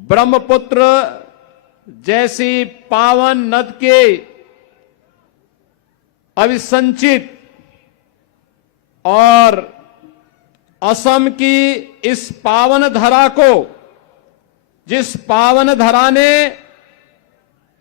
ब्रह्मपुत्र जैसी पावन नद के अभिसंचित और असम की इस पावन धरा को, जिस पावन धरा ने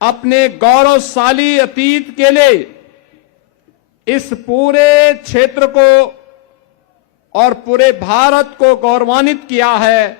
अपने गौरवशाली अतीत के लिए इस पूरे क्षेत्र को और पूरे भारत को गौरवान्वित किया है,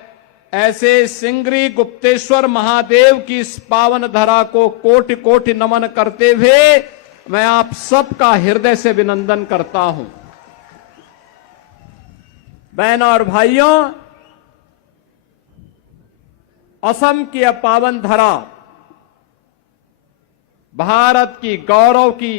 ऐसे सिंगरी गुप्तेश्वर महादेव की इस पावन धरा को कोटि कोटि नमन करते हुए मैं आप सबका हृदय से अभिनंदन करता हूं। बहनों और भाइयों, असम की यह पावन धरा भारत की गौरव की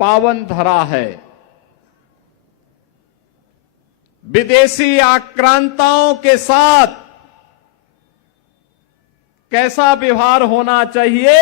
पावन धरा है। विदेशी आक्रांताओं के साथ कैसा व्यवहार होना चाहिए,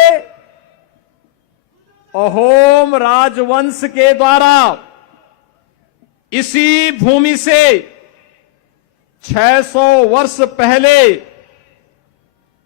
अहोम राजवंश के द्वारा इसी भूमि से 600 वर्ष पहले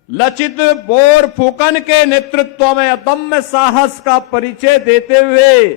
लचित बोरफुकन के नेतृत्व में अदम्य साहस का परिचय देते हुए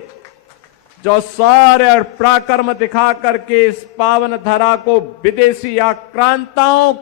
जो शौर्य और पराक्रम दिखा करके इस पावन धरा को विदेशी आक्रांताओं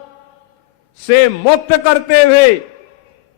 से मुक्त करते हुए,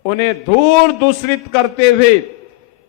उन्हें दूर दूषित करते हुए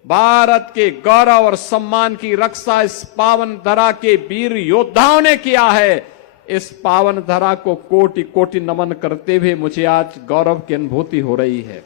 भारत के गौरव और सम्मान की रक्षा इस पावन धरा के वीर योद्धाओं ने किया है। इस पावन धरा को कोटि कोटि नमन करते हुए मुझे आज गौरव की अनुभूति हो रही है।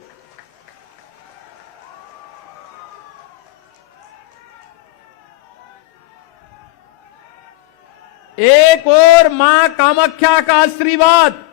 एक और मां कामाख्या का आशीर्वाद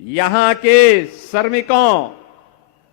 यहां के श्रमिकों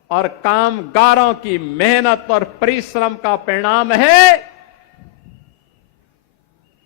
और कामगारों की मेहनत और परिश्रम का परिणाम है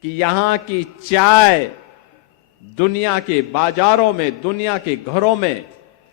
कि यहां की चाय दुनिया के बाजारों में, दुनिया के घरों में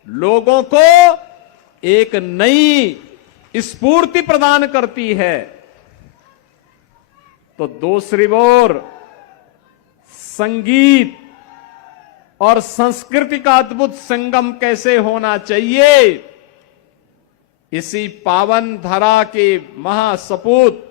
लोगों को एक नई स्फूर्ति प्रदान करती है। तो दूसरी ओर संगीत और संस्कृति का अद्भुत संगम कैसे होना चाहिए, इसी पावन धरा के महासपूत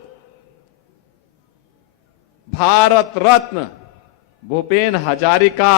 भारत रत्न भूपेन हजारिका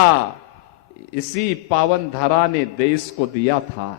इसी पावन धरा ने देश को दिया था।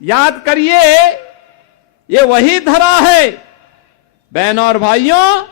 याद करिए, ये वही धरा है बहनों और भाइयों,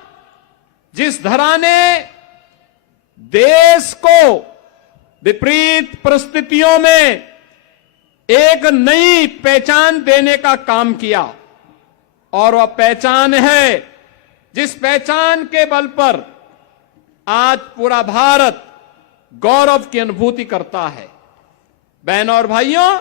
जिस धरा ने देश को विपरीत परिस्थितियों में एक नई पहचान देने का काम किया। और वह पहचान है जिस पहचान के बल पर आज पूरा भारत गौरव की अनुभूति करता है। बहनों और भाइयों,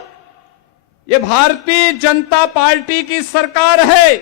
ये भारतीय जनता पार्टी की सरकार है,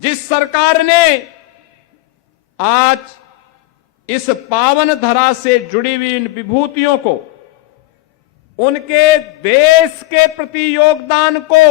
जिस सरकार ने आज इस पावन धरा से जुड़ी हुई इन विभूतियों को, उनके देश के प्रति योगदान को,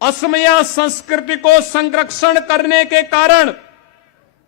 असमिया संस्कृति को संरक्षण करने के कारण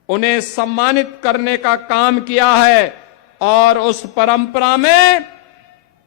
उन्हें सम्मानित करने का काम किया है। और उस परंपरा में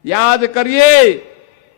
याद करिए,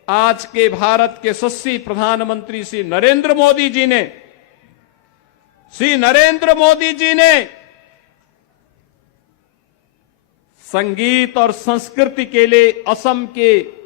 आज के भारत के यशस्वी प्रधानमंत्री श्री नरेंद्र मोदी जी ने संगीत और संस्कृति के लिए असम के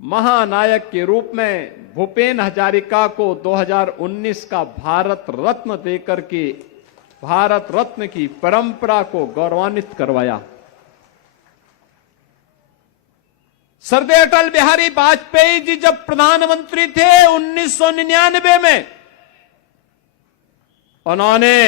महानायक के रूप में भूपेन हजारिका को 2019 का भारत रत्न देकर के भारत रत्न की परंपरा को गौरवान्वित करवाया। सरदार अटल बिहारी वाजपेयी जी जब प्रधानमंत्री थे 1999 में, उन्होंने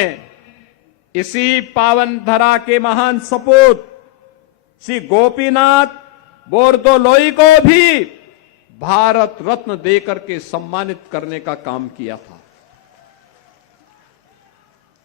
इसी पावन धरा के महान सपूत श्री गोपीनाथ बोरदोलोई को भी भारत रत्न देकर के सम्मानित करने का काम किया था।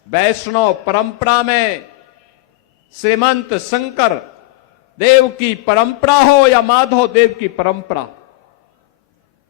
वैष्णव परंपरा में श्रीमंत शंकर देव की परंपरा हो या माधव देव की परंपरा,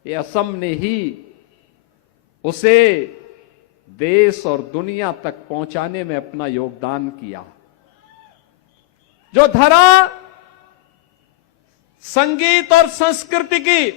ये असम ने ही उसे देश और दुनिया तक पहुंचाने में अपना योगदान किया। जो धरा संगीत और संस्कृति की,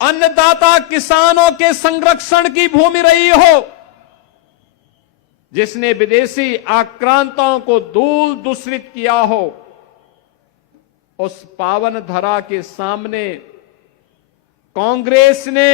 अन्नदाता किसानों के संरक्षण की भूमि रही हो, जिसने विदेशी आक्रांताओं को धूल दूषित किया हो, उस पावन धरा के सामने कांग्रेस ने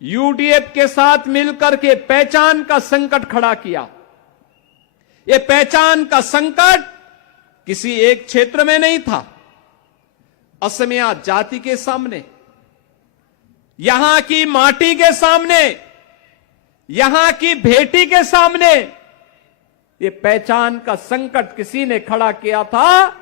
यूडीएफ के साथ मिलकर के पहचान का संकट खड़ा किया। यह पहचान का संकट किसी एक क्षेत्र में नहीं था, असमिया जाति के सामने, यहां की माटी के सामने, यहां की बेटी के सामने ये पहचान का संकट किसी ने खड़ा किया था।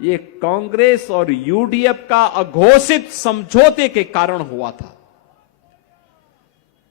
ये कांग्रेस और यूडीएफ का अघोषित समझौते के कारण हुआ था।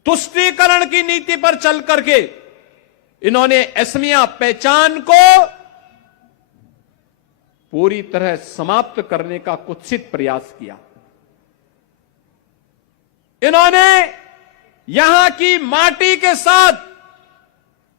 तुष्टीकरण की नीति पर चल करके इन्होंने असमिया पहचान को पूरी तरह समाप्त करने का कुत्सित प्रयास किया। इन्होंने यहां की माटी के साथ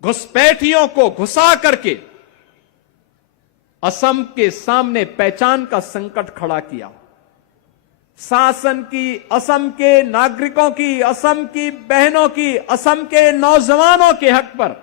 घुसपैठियों को घुसा करके असम के सामने पहचान का संकट खड़ा किया। शासन की, असम के नागरिकों की, असम की बहनों की, असम के नौजवानों के हक पर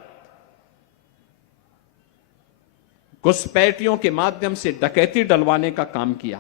घुसपैठियों के माध्यम से डकैती डलवाने का काम किया।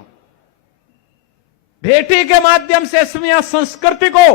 बेटी के माध्यम से असमिया संस्कृति को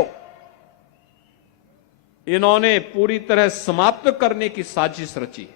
इन्होंने पूरी तरह समाप्त करने की साजिश रची।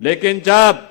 लेकिन जब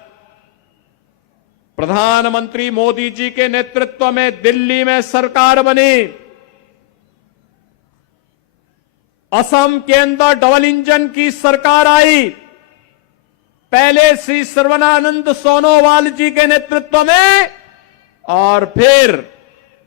प्रधानमंत्री मोदी जी के नेतृत्व में दिल्ली में सरकार बनी, असम के अंदर डबल इंजन की सरकार आई, पहले श्री सर्बानंद सोनोवाल जी के नेतृत्व में और फिर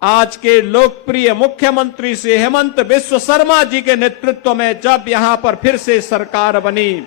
आज के लोकप्रिय मुख्यमंत्री श्री हेमंत बिस्व शर्मा जी के नेतृत्व में जब यहां पर फिर से सरकार बनी,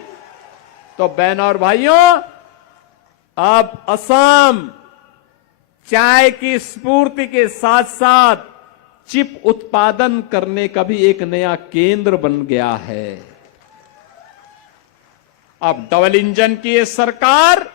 तो बहनों और भाइयों, अब असम चाय की स्फूर्ति के साथ साथ चिप उत्पादन करने का भी एक नया केंद्र बन गया है। अब डबल इंजन की ये सरकार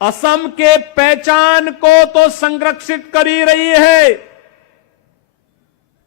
असम के पहचान को तो संरक्षित कर ही रही है।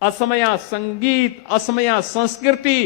असमिया संगीत, असमिया संस्कृति,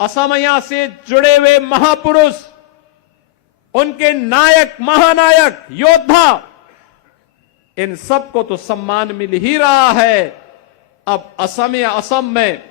असमिया से जुड़े हुए महापुरुष, उनके नायक, महानायक, योद्धा, इन सबको तो सम्मान मिल ही रहा है। अब असम में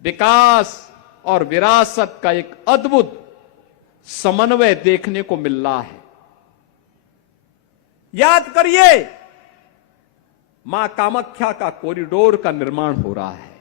विकास और विरासत का एक अद्भुत समन्वय देखने को मिल रहा है। याद करिए, मां कामाख्या का कॉरिडोर का निर्माण हो रहा है,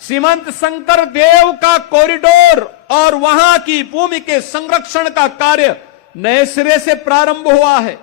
श्रीमंत शंकर देव का कॉरिडोर और वहां की भूमि के संरक्षण का कार्य नए सिरे से प्रारंभ हुआ है।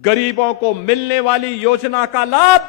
गरीबों को मिलने वाली योजना का लाभ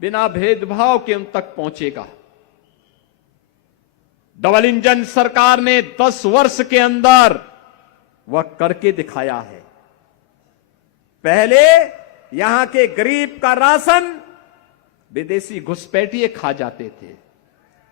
बिना भेदभाव के उन तक पहुंचेगा। डबल इंजन सरकार ने 10 वर्ष के अंदर वह करके दिखाया है। पहले यहां के गरीब का राशन विदेशी घुसपैठिए खा जाते थे।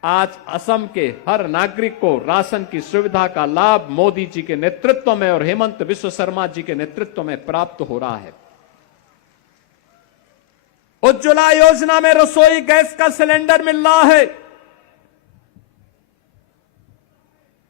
आज असम के हर नागरिक को राशन की सुविधा का लाभ मोदी जी के नेतृत्व में और हेमंत बिस्व शर्मा जी के नेतृत्व में प्राप्त हो रहा है। उज्ज्वला योजना में रसोई गैस का सिलेंडर मिल रहा है।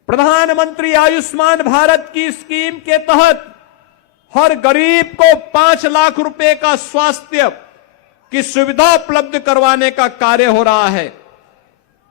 प्रधानमंत्री आयुष्मान भारत की स्कीम के तहत हर गरीब को 5 लाख रुपए का स्वास्थ्य की सुविधा उपलब्ध करवाने का कार्य हो रहा है।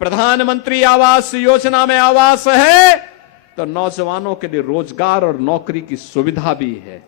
प्रधानमंत्री आवास योजना में आवास है तो नौजवानों के लिए रोजगार और नौकरी की सुविधा भी है।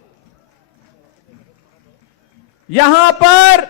यहां पर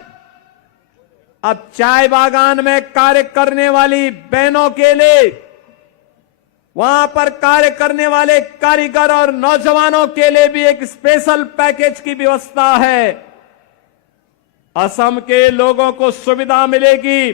अब चाय बागान में कार्य करने वाली बहनों के लिए, वहां पर कार्य करने वाले कारीगर और नौजवानों के लिए भी एक स्पेशल पैकेज की व्यवस्था है। असम के लोगों को सुविधा मिलेगी,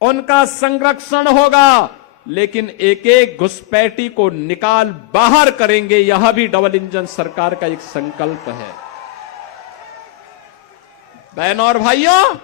उनका संरक्षण होगा, लेकिन एक एक घुसपैठी को निकाल बाहर करेंगे। यह भी डबल इंजन सरकार का एक संकल्प है। बहनों और भाइयों,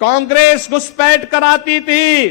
कांग्रेस घुसपैठ कराती थी,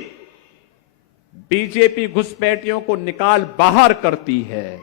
बीजेपी घुसपैठियों को निकाल बाहर करती है।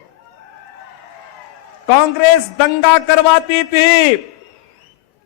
कांग्रेस दंगा करवाती थी,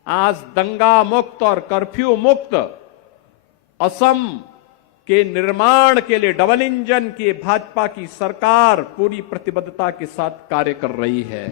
आज दंगा मुक्त और कर्फ्यू मुक्त असम के निर्माण के लिए डबल इंजन की भाजपा की सरकार पूरी प्रतिबद्धता के साथ कार्य कर रही है।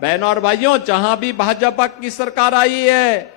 बहनों और भाइयों, जहां भी भाजपा की सरकार आई है,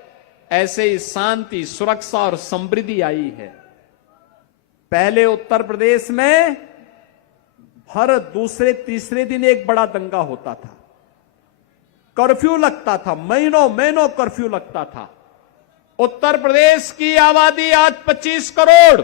ऐसे ही शांति, सुरक्षा और समृद्धि आई है। पहले उत्तर प्रदेश में हर दूसरे तीसरे दिन एक बड़ा दंगा होता था, कर्फ्यू लगता था, महीनों महीनों कर्फ्यू लगता था। उत्तर प्रदेश की आबादी आज 25 करोड़,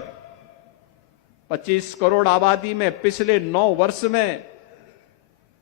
25 करोड़ आबादी में पिछले 9 वर्ष में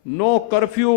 नो कर्फ्यू,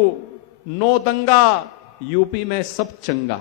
नो दंगा, यूपी में सब चंगा।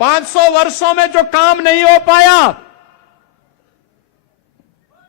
पांच 500 वर्षों में जो काम नहीं हो पाया,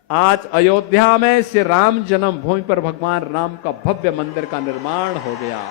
आज अयोध्या में श्री राम जन्मभूमि पर भगवान राम का भव्य मंदिर का निर्माण हो गया।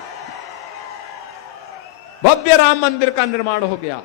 भव्य राम मंदिर का निर्माण हो गया।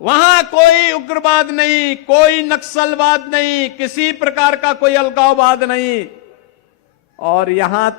वहां कोई उग्रवाद नहीं, कोई नक्सलवाद नहीं, किसी प्रकार का कोई अलगाववाद नहीं। और यहां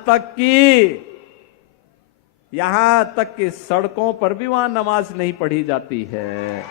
तक कि सड़कों पर भी वहां नमाज नहीं पढ़ी जाती है।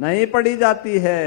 नहीं पढ़ी जाती है।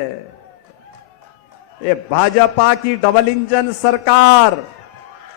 ये भाजपा की डबल इंजन सरकार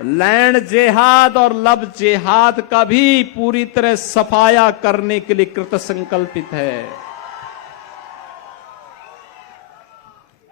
लैंड जेहाद और लव जेहाद का भी पूरी तरह सफाया करने के लिए कृत संकल्पित है।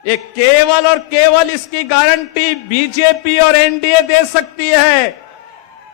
ये केवल और केवल इसकी गारंटी बीजेपी और एनडीए दे सकती है,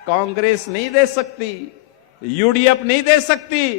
कांग्रेस नहीं दे सकती, यूडीएफ नहीं दे सकती,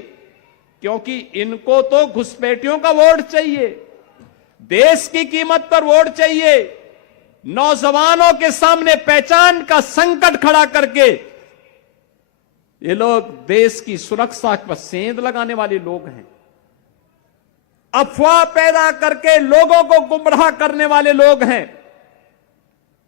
क्योंकि इनको तो घुसपैठियों का वोट चाहिए, देश की कीमत पर वोट चाहिए। नौजवानों के सामने पहचान का संकट खड़ा करके ये लोग देश की सुरक्षा पर सेंध लगाने वाले लोग हैं। अफवाह पैदा करके लोगों को गुमराह करने वाले लोग हैं।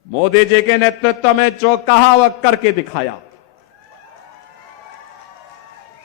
मोदी जी के नेतृत्व में जो कहा वह करके दिखाया।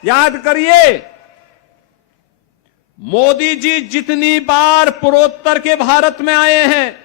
याद करिए, मोदी जी जितनी बार पूर्वोत्तर के भारत में आए हैं,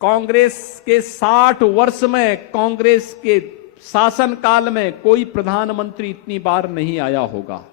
कांग्रेस के 60 वर्ष में, कांग्रेस के शासनकाल में कोई प्रधानमंत्री इतनी बार नहीं आया होगा।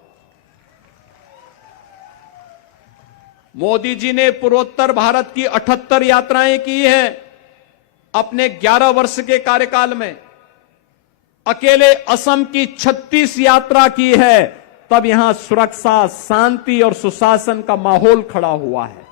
मोदी जी ने पूर्वोत्तर भारत की 78 यात्राएं की हैं अपने 11 वर्ष के कार्यकाल में। अकेले असम की 36 यात्रा की है, तब यहां सुरक्षा, शांति और सुशासन का माहौल खड़ा हुआ है।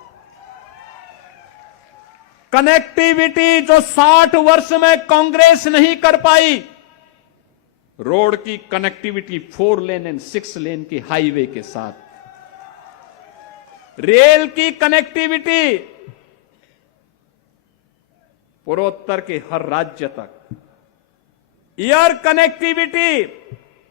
कनेक्टिविटी जो 60 वर्ष में कांग्रेस नहीं कर पाई, रोड की कनेक्टिविटी 4 लेन एंड 6 लेन की हाईवे के साथ, रेल की कनेक्टिविटी पूर्वोत्तर के हर राज्य तक, एयर कनेक्टिविटी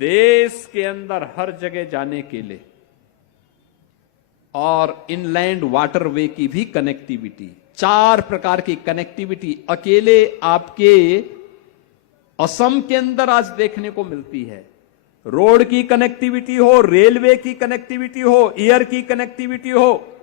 देश के अंदर हर जगह जाने के लिए, और इनलैंड वाटरवे की भी कनेक्टिविटी। 4 प्रकार की कनेक्टिविटी अकेले आपके असम के अंदर आज देखने को मिलती है। रोड की कनेक्टिविटी हो, रेलवे की कनेक्टिविटी हो, एयर की कनेक्टिविटी हो,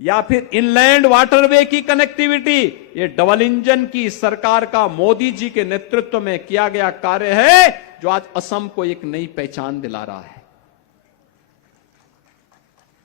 या फिर इनलैंड वाटरवे की कनेक्टिविटी, ये डबल इंजन की सरकार का मोदी जी के नेतृत्व में किया गया कार्य है, जो आज असम को एक नई पहचान दिला रहा है।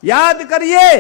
याद करिए,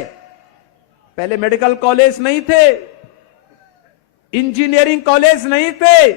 पहले मेडिकल कॉलेज नहीं थे, इंजीनियरिंग कॉलेज नहीं थे।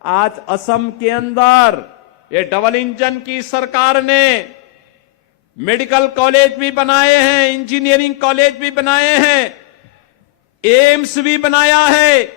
आज असम के अंदर ये डबल इंजन की सरकार ने मेडिकल कॉलेज भी बनाए हैं, इंजीनियरिंग कॉलेज भी बनाए हैं, एम्स भी बनाया है,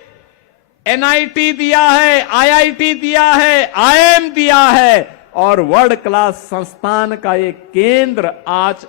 एनआईटी दिया है, आईआईटी दिया है, आईएम दिया है, और वर्ल्ड क्लास संस्थान का एक केंद्र आज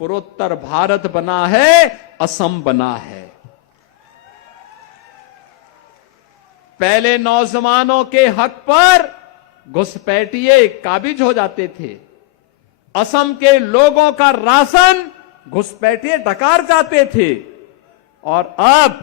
पूर्वोत्तर भारत बना है, असम बना है। पहले नौजवानों के हक पर घुसपैठिए काबिज हो जाते थे। असम के लोगों का राशन घुसपैठिए डकार जाते थे और अब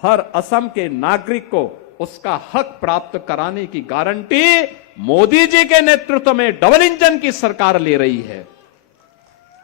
हर असम के नागरिक को उसका हक प्राप्त कराने की गारंटी मोदी जी के नेतृत्व में डबल इंजन की सरकार ले रही है।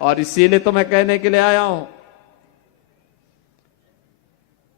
और इसीलिए तो मैं कहने के लिए आया हूं,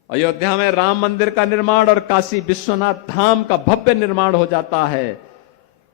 अयोध्या में राम मंदिर का निर्माण और काशी विश्वनाथ धाम का भव्य निर्माण हो जाता है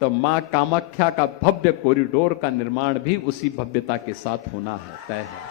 तो मां कामाख्या का भव्य कॉरिडोर का निर्माण भी उसी भव्यता के साथ होना है, तय है।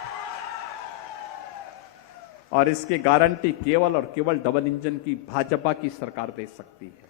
और इसकी गारंटी केवल और केवल डबल इंजन की भाजपा की सरकार दे सकती है,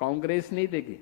कांग्रेस नहीं देगी।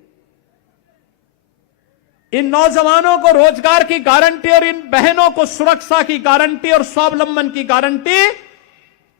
इन नौजवानों को रोजगार की गारंटी और इन बहनों को सुरक्षा की गारंटी और स्वावलंबन की गारंटी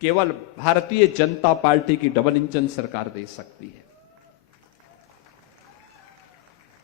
केवल भारतीय जनता पार्टी की डबल इंजन सरकार दे सकती है।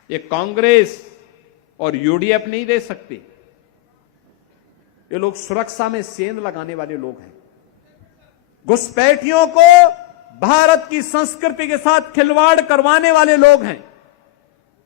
ये कांग्रेस और यूडीएफ नहीं दे सकती। ये लोग सुरक्षा में सेंध लगाने वाले लोग हैं, घुसपैठियों को भारत की संस्कृति के साथ खिलवाड़ करवाने वाले लोग हैं।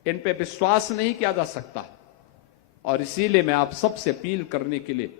इन पे विश्वास नहीं किया जा सकता। और इसीलिए मैं आप सबसे अपील करने के लिए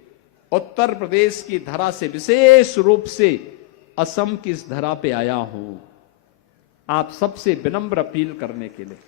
उत्तर प्रदेश की धरा से विशेष रूप से असम की इस धरा पे आया हूं, आप सबसे विनम्र अपील करने के लिए।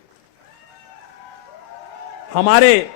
हमारे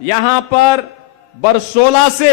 यहां पर बरसोला से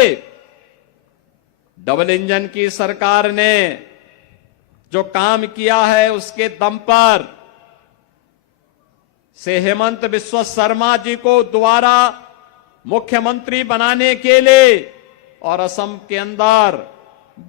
डबल इंजन की सरकार ने जो काम किया है उसके दम पर से हेमंत बिस्वा शर्मा जी को दोबारा मुख्यमंत्री बनाने के लिए और असम के अंदर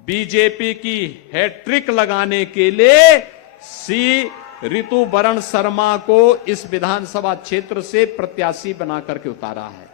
बीजेपी की हैट्रिक लगाने के लिए सी ऋतुवरण शर्मा को इस विधानसभा क्षेत्र से प्रत्याशी बना करके उतारा है।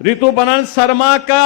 ऋतुवरण शर्मा का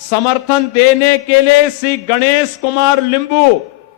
समर्थन देने के लिए श्री गणेश कुमार लिंबू,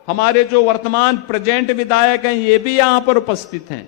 हमारे जो वर्तमान प्रेजेंट विधायक हैं, ये भी यहां पर उपस्थित हैं।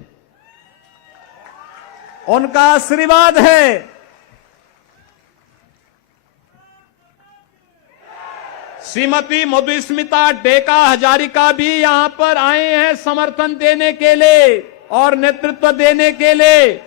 उनका आशीर्वाद है। श्रीमती मधुस्मिता डेका हजारिका भी यहां पर आए हैं समर्थन देने के लिए और नेतृत्व देने के लिए।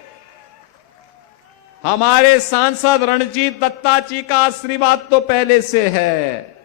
हमारे सांसद रणजीत दत्ता जी का आशीर्वाद तो पहले से है।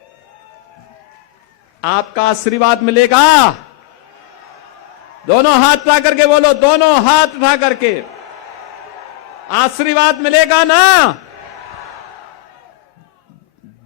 आपका आशीर्वाद मिलेगा? दोनों हाथ उठा करके बोलो, दोनों हाथ उठा करके आशीर्वाद मिलेगा ना?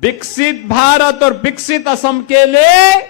विकसित भारत और विकसित असम के लिए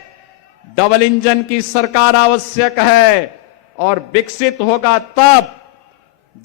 डबल इंजन की सरकार आवश्यक है और विकसित होगा तब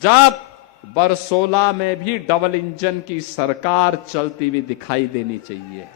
जब बरसोला में भी डबल इंजन की सरकार चलती हुई दिखाई देनी चाहिए।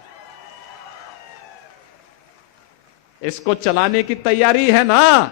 इसको चलाने की तैयारी है ना?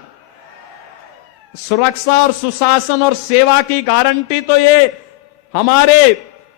सुरक्षा और सुशासन और सेवा की गारंटी तो ये हमारे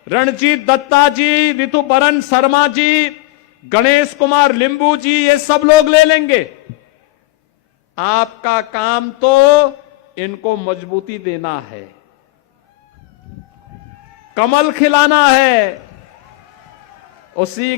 रणजीत दत्ता जी, ऋतुवरण शर्मा जी, गणेश कुमार लिंबू जी, ये सब लोग ले लेंगे। आपका काम तो इनको मजबूती देना है, कमल खिलाना है। उसी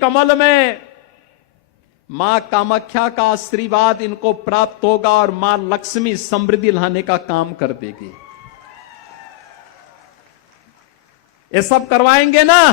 कमल में मां कामाख्या का आशीर्वाद इनको प्राप्त होगा और मां लक्ष्मी समृद्धि लाने का काम कर देगी। ये सब करवाएंगे ना?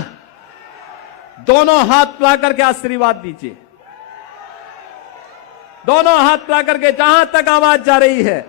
दोनों हाथ ला करके आशीर्वाद दीजिए। दोनों हाथ ला करके, जहां तक आवाज जा रही है।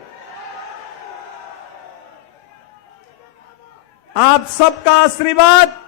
आप सबका आशीर्वाद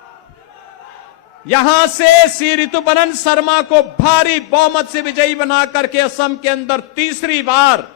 यहां से श्री ऋतुवरण शर्मा को भारी बहुमत से विजयी बना करके असम के अंदर तीसरी बार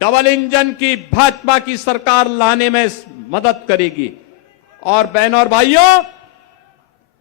डबल इंजन की भाजपा की सरकार लाने में मदद करेगी। और बहनों और भाइयों,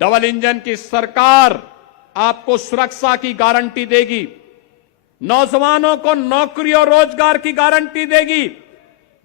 डबल इंजन की सरकार आपको सुरक्षा की गारंटी देगी, नौजवानों को नौकरी और रोजगार की गारंटी देगी,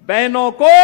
बहनों को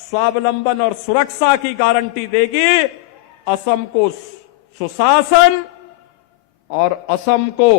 स्वावलंबन और सुरक्षा की गारंटी देगी, असम को सुशासन और असम को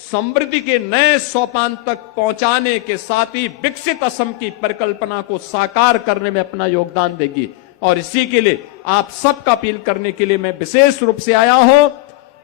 समृद्धि के नए सोपान तक पहुंचाने के साथ ही विकसित असम की परिकल्पना को साकार करने में अपना योगदान देगी। और इसी के लिए आप सबका अपील करने के लिए मैं विशेष रूप से आया हूं।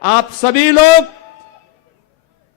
आप सभी लोग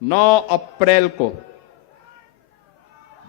9 अप्रैल को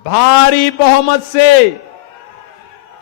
भारी बहुमत से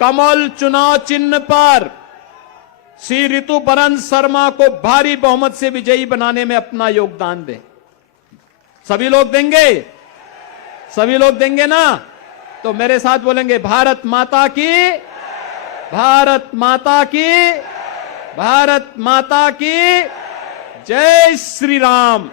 कमल चुनाव चिन्ह पर श्री ऋतुपर्ण शर्मा को भारी बहुमत से विजयी बनाने में अपना योगदान दें। सभी लोग देंगे? सभी लोग देंगे ना? तो मेरे साथ बोलेंगे, भारत माता की, भारत माता की, भारत माता की जय श्री राम,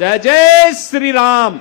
जय जय श्री राम।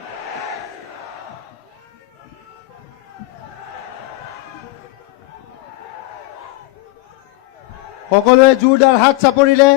সকলোৱে জোৰদাৰ হাত চাপৰিলে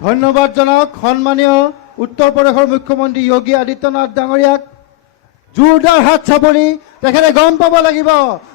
ধন্যবাদ জনাওক সন্মানীয় উত্তৰ প্ৰদেশৰ মুখ্যমন্ত্ৰী যোগী আদিত্যনাথ ডাঙৰীয়াক। জোৰদাৰ হাত চাপৰি তেখেতে গম পাব লাগিব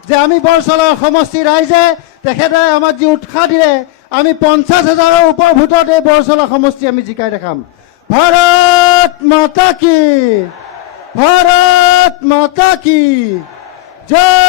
যে আমি বৰছলা সমষ্টি ৰাইজে তেখেতে আমাক যি উৎসাহ দিলে আমি 50,000ৰ ওপৰ ভোটত এই বৰছলা সমষ্টি আমি জিকাই দেখাম। ভাৰত মাতা কি, ভাৰত মাতা কি জয়।